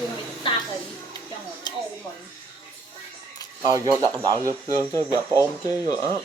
Dùng cái tạc ấy trong một ô mình. Do đặt đạo lực lương tới việc ôm chứ nữa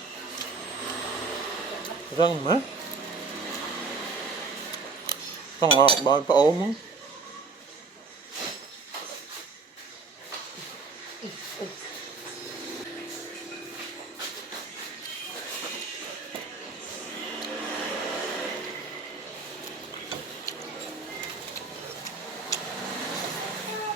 răng má không ngọt bao phải ôm á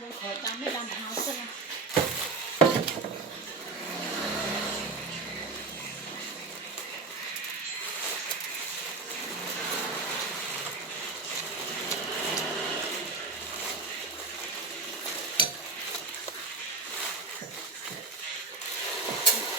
Mình khỏi ta mới làm hào chân.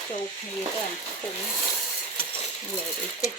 Châu nhiều cả cũng lấy để tích.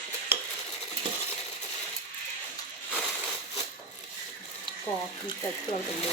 Có khi ta chơi được nhiều.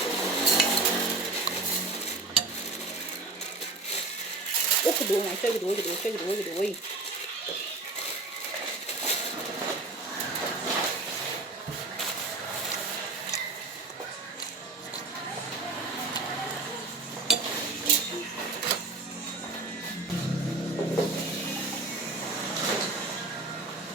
Úp cái đuôi này, chơi cái đuôi.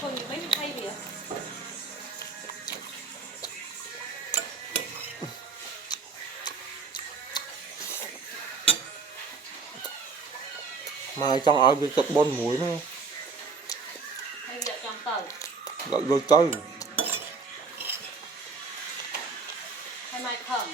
Thôi mấy hay vậy? mai trong ở cái cặp bon muối nữa Hay vậy trong tờ. gọi rồi tới Hay mai khẩm.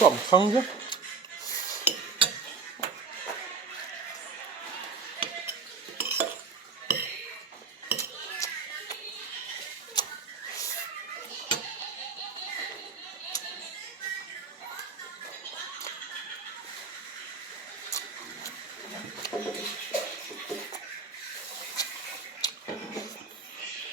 cầm không chứ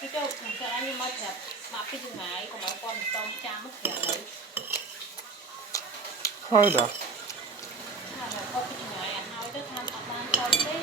Cái châu thằng sợ anh mới thẹp mà cái chừng này còn bảo con tôm cha mất thẹp đấy. thôi đã Thằng là có cái chừng này ăn nói tới tham ở ban tôm đấy.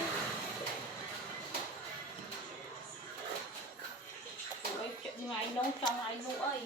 Ủa chuyện này nấu trong anh nấu ơi.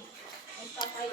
Anh trong đây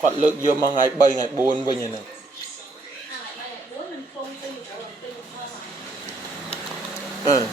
quạt lượng vô mà ngày 7 ngày 4 về như này ừ.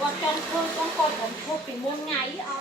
con trong thôi con ổng thuộc cái môn ngáy ạ.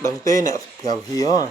đằng tên nè theo hiếu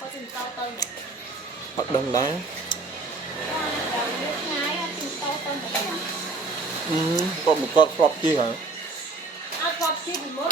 Có chừng tao tơi này. bắt đằng đá Nước ngáy á, chừng tao tơi này. có một con flop chi hả Con chi thì mất.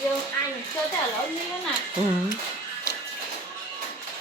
Giờ anh chơi thế là lỗi lý đó nè.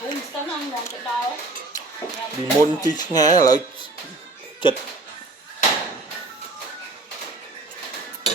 Cũng sớm ăn ngon cái đó. vì môn chi ngá lại chật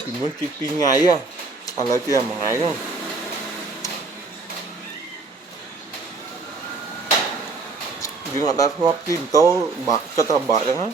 vì môn chi pi ngáy á lại chi là một ngày đó nhưng mà ta flop chim tố bạc cho ta bạc đó á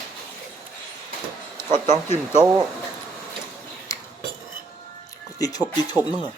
có trong chim tố chi chụp nữa à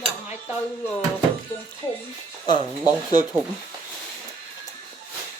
Dạo ngày tư rồi con thùng. bông sơ chụp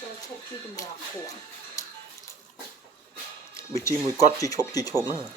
Tôi thùng chi tùm lạc khoảng. bị chi mùi cót chi chụp nữa à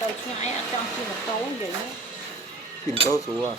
Tôi ngái ở trong khi mà tấu vậy đó. chim tố xuống à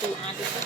Từ ai đi hết.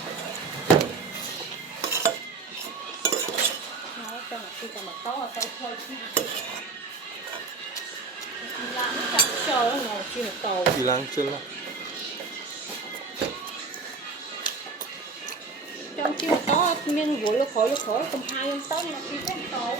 Nói trong khi mà tấu là tấu thôi chứ. Làm chắc sơ nó ngồi chi mà tấu. chi lăng chưa là trong chiều to miên vốn là khói cầm hai trong tóc mà khi phép to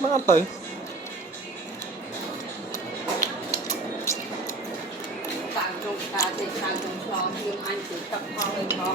nó ăn tới càng trong ta thì càng trong cho nhưng anh chỉ tập kho lên kho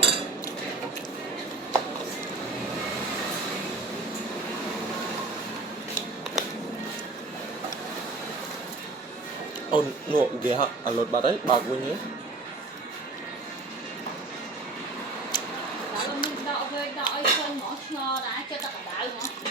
ôn nụ ghé hả à lột bà đấy bà của nhé đó là mình đợi thôi ngõ ngò đã cho ta cả đảo nữa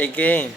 again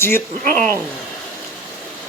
chiết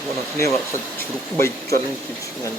bọn nó nè bạn thật chụp bầy chân thì ngắn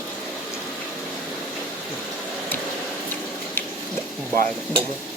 bài bông